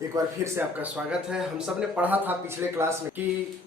एक बार फिर से आपका स्वागत है। हम सब ने पढ़ा था पिछले क्लास में कि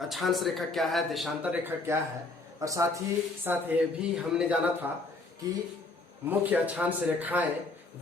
अक्षांश रेखा क्या है, देशांतर रेखा क्या है, और साथ ही साथ ये भी हमने जाना था कि मुख्य अक्षांश रेखाएं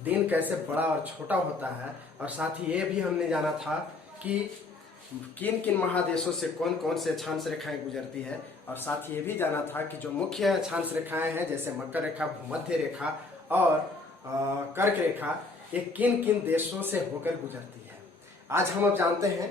दिन कैसे बड़ा और छोटा होता है, और साथ ही ये भी हमने जाना था कि किन किन महादेशों से कौन कौन से अक्षांश रेखाएं गुजरती है, और साथ ही ये भी जाना था कि जो मुख्य अक्षांश रेखाएं हैं जैसे मकर रेखा, भूमध्य रेखा और कर्क रेखा, ये किन किन देशों से होकर गुजरती है। आज हम अब जानते हैं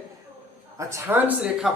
अक्षांश रेखा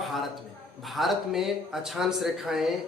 भारत में अक्षांश रेखाएं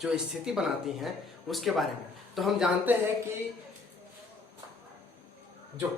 जो स्थिति बनाती हैं उसके बारे में। तो हम जानते हैं कि जो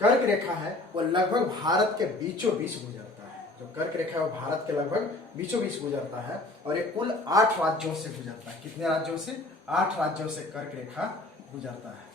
कर्क रेखा है वो लगभग भारत के बीचों बीच गुजरता है। जो कर्क रेखा है वो भारत के लगभग बीचों बीच गुजरता है, और ये कुल 8 राज्यों से गुजरता है। कितने राज्यों से? 8 राज्यों से कर्क रेखा गुजरता है।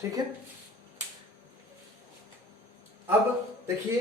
ठीक है, अब देखिए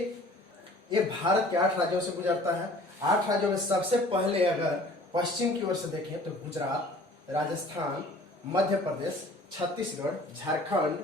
ये भारत के 8 राज्यों से गुजरता है। 8 राज्यों में सबसे पहले अगर पश्चिम की ओर से देखें तो गुजरात, राजस्थान, मध्य प्रदेश, छत्तीसगढ़, झारखंड,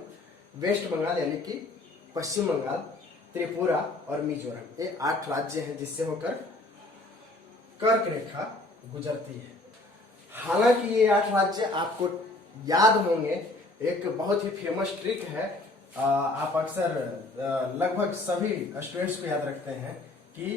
वेस्ट बंगाल यानी कि पश्चिम बंगाल, त्रिपुरा और मिजोरम, ये 8 राज्य हैं जिससे होकर कर्क रेखा गुजरती है। हालांकि ये 8 राज्य आपको याद होंगे, एक बहुत ही फेमस ट्रिक है, आप अक्सर लगभग सभी स्टूडेंट्स को याद रखते हैं कि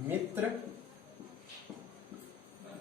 मित्र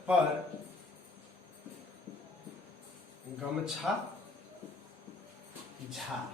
पर गमछा झार।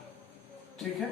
ठीक है,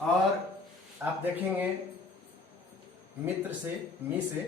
और आप देखेंगे मित्र से मी से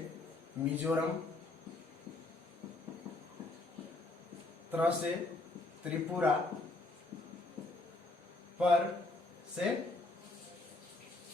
मिजोरम, त्र से त्रिपुरा, पर से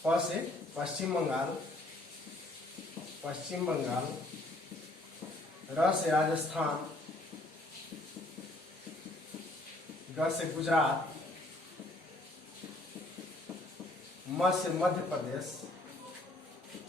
प से पश्चिम बंगाल, र से राजस्थान, ग से गुजरात, म से मध्य प्रदेश,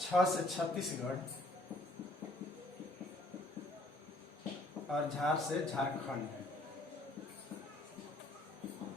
छ से छत्तीसगढ़ और झार से झारखंड है।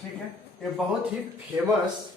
ठीक है, ये बहुत ही फेमस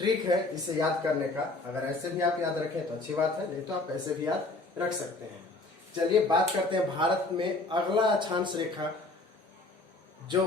ट्रिक है इसे याद करने का। अगर ऐसे भी आप याद रखें तो अच्छी बात है, नहीं तो आप ऐसे भी याद रख सकते हैं। चलिए बात करते हैं भारत में अगला अक्षांश रेखा जो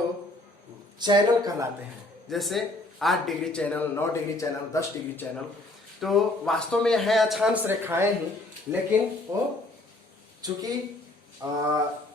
चैनल कहलाते हैं, जैसे 8 degree channel, 9 degree channel, 10 degree channel. तो वास्तव में है अक्षांश रेखाएं ही, लेकिन वो चूंकि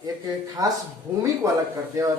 एक खास भूमि को अलग करते हैं, और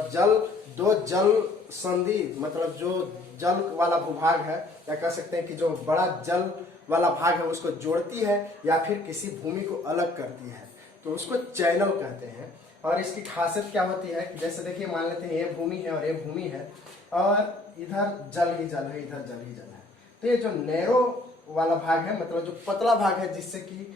दो जल संधि मतलब जो जल वाला भूभाग है, या कह सकते हैं कि जो बड़ा जल वाला भाग है उसको जोड़ती है या फिर किसी भूमि को अलग करती है, तो उसको चैनल कहते हैं। और इसकी खासियत क्या होती है कि जैसे देखिए मान लेते हैं ये भूमि है और ये भूमि है, और इधर जल ही जल है, इधर जल ही जल है। तो ये जो नैरो वाला भाग है, मतलब जो पतला भाग है, जिससे कि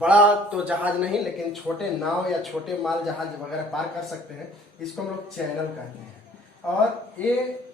बड़ा तो जहाज नहीं लेकिन छोटे नाव या छोटे माल जहाज वगैरह पार कर सकते हैं, इसको हम लोग चैनल कहते हैं। और ये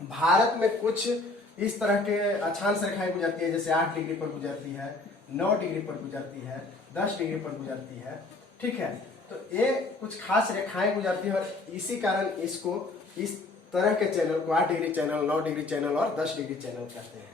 भारत में कुछ इस तरह के अक्षांश रेखाएं गुजरती है, जैसे 8 डिग्री पर गुजरती है, 9 डिग्री पर गुजरती है, 10 डिग्री पर गुजरती है। ठीक है, तो ये कुछ खास रेखाएं गुजरती है, और इसी कारण इसको इस तरह के चैनल को 8 डिग्री चैनल, 9 डिग्री चैनल और 10 डिग्री चैनल कहते हैं।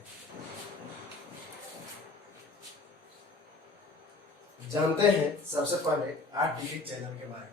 जानते हैं सबसे पहले 8 डिग्री चैनल के बारे में।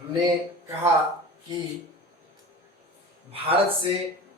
हमने कहा कि भारत से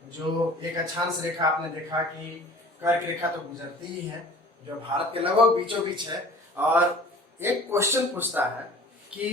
जो एक अक्षांश रेखा आपने देखा कि कर्क रेखा तो गुजरती ही है, जो भारत के लगभग बीचों बीच है। और एक क्वेश्चन पूछता है कि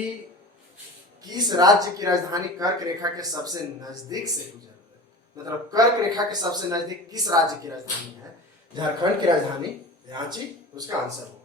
किस राज्य की राजधानी कर्क रेखा के सबसे नजदीक से गुजरती है, मतलब कर्क रेखा के सबसे नजदीक किस राज्य की राजधानी है? झारखंड की राजधानी रांची उसका आंसर होगा।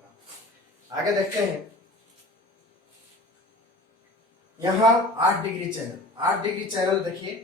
आगे देखते हैं, यहां 8 डिग्री चैनल, 8 डिग्री चैनल देखिए,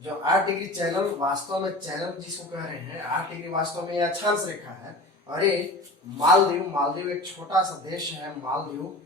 जो 8 डिग्री चैनल वास्तव में चैनल जिसको कह रहे हैं 8 डिग्री वास्तव में अक्षांश रेखा है। और ये मालदीव एक छोटा सा देश है मालदीव,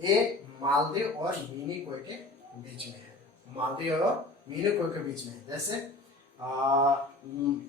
ये मालदीव और मिनिकॉय के बीच में है, मालदीव और मिनिकॉय के बीच में है। जैसे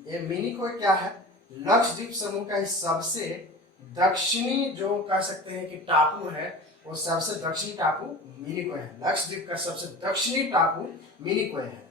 ये मिनिकॉय क्या है? लक्षद्वीप समूह का सबसे दक्षिणी जो कह सकते हैं कि टापू है, वो सबसे दक्षिणी टापू मिनिकॉय है। लक्षद्वीप का सबसे दक्षिणी टापू मिनिकॉय है।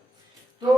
तो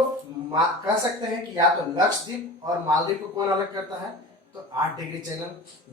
कह सकते हैं कि या तो लक्षद्वीप और मालदीव को कौन अलग करता है, तो 8 डिग्री चैनल,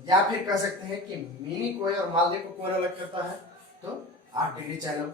या फिर कह सकते हैं कि मिनिकॉय और मालदीव को कौन अलग करता है, तो 8 डिग्री चैनल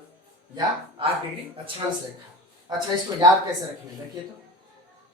या 8 डिग्री अक्षांश रेखा। अच्छा, इसको याद कैसे रखेंगे, देखिए तो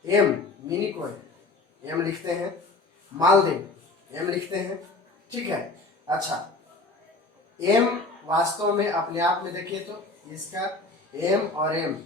एम मिनिकॉय एम लिखते हैं, मालदीव एम लिखते हैं, ठीक है। अच्छा, एम वास्तव में अपने आप में देखिए तो इसका एम और एम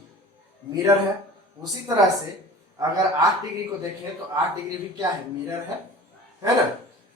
मिरर है। उसी तरह से अगर 8 डिग्री को देखें तो 8 डिग्री भी क्या है, मिरर है ना,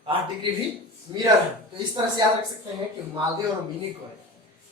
8 डिग्री भी मिरर है। तो इस तरह से याद रख सकते हैं कि मालदीव और मिनिकॉय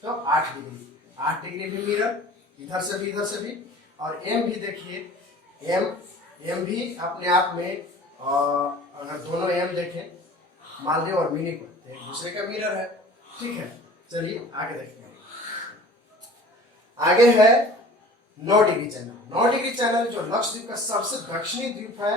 तो 8 डिग्री भी मिरर, इधर से भी इधर से भी। और एम भी देखिए, एम भी अपने आप में अगर दोनों एम देखें मालदीव और मिनिकॉय तो एक दूसरे का मिरर है, ठीक है। चलिए आगे देखते हैं। आगे है 9 डिग्री चैनल। 9 डिग्री चैनल जो लक्षद्वीप का सबसे दक्षिणी द्वीप है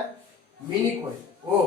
मिनिकॉय वो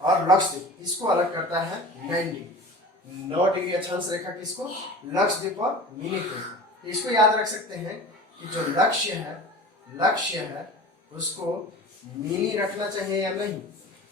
और लक्षद्वीप, इसको अलग करता है 9 डिग्री। 9 डिग्री अक्षांश रेखा किसको, लक्षद्वीप और मिनिकॉय। इसको याद रख सकते हैं कि जो लक्ष्य है उसको मिनी रखना चाहिए या नहीं,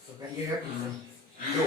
तो कहिएगा कि नहीं,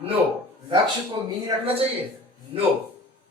नो। लक्ष्य को मिनी रखना चाहिए, नो,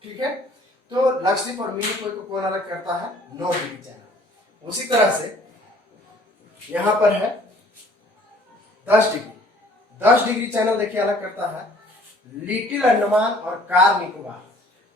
ठीक है। तो लक्षद्वीप और मिनिकॉय को कौन अलग करता है, 9 डिग्री चैनल। उसी तरह से यहां पर है 10 डिग्री। 10 डिग्री चैनल देखिए अलग करता है लिटिल अंडमान और कार निकोबार।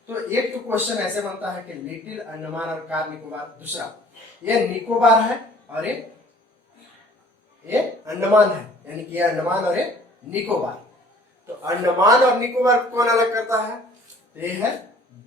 तो एक तो क्वेश्चन ऐसे बनता है कि लिटिल अंडमान और कार निकोबार, दूसरा ये निकोबार है और ये अंडमान है, यानी कि ये अंडमान और ये निकोबार। तो अंडमान और निकोबार को कौन अलग करता है, ये है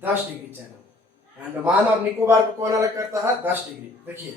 10 डिग्री चैनल। अंडमान और निकोबार को कौन अलग करता है, 10 डिग्री। देखिए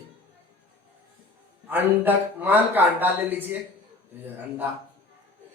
अंडमान का अंडा ले लीजिए, अंडा,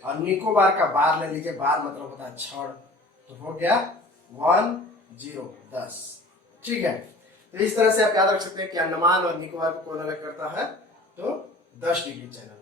और निकोबार का बार ले लीजिए, बार मतलब होता है छड़, तो हो गया 1 0 10, ठीक है। तो इस तरह से आप याद रख सकते हैं कि अंडमान और निकोबार को कौन अलग करता है, तो 10 डिग्री चैनल।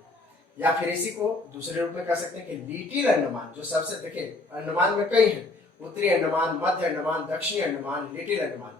या फिर इसी को दूसरे रूप में कह सकते हैं कि लिटिल अंडमान, जो सबसे, देखिए अंडमान में कई हैं, उत्तरी अंडमान, मध्य अंडमान, दक्षिणी अंडमान, लिटिल अंडमान।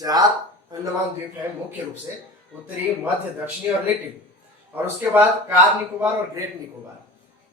4 अंडमान द्वीप है मुख्य रूप से, उत्तरी, मध्य, दक्षिणी और लिटिल। और उसके बाद कार निकोबार और ग्रेट निकोबार।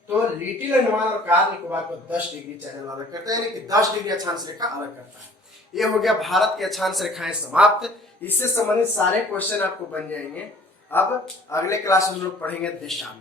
तो लिटिल अंडमान और कार निकोबार को 10 डिग्री चैनल अलग करता है, यानी कि 10 डिग्री अक्षांश रेखा अलग करता है। ये हो गया भारत की अक्षांश रेखाएं समाप्त। इससे संबंधित सारे क्वेश्चन आपको बन जाएंगे। अब अगले क्लास में हम लोग पढ़ेंगे दिशा।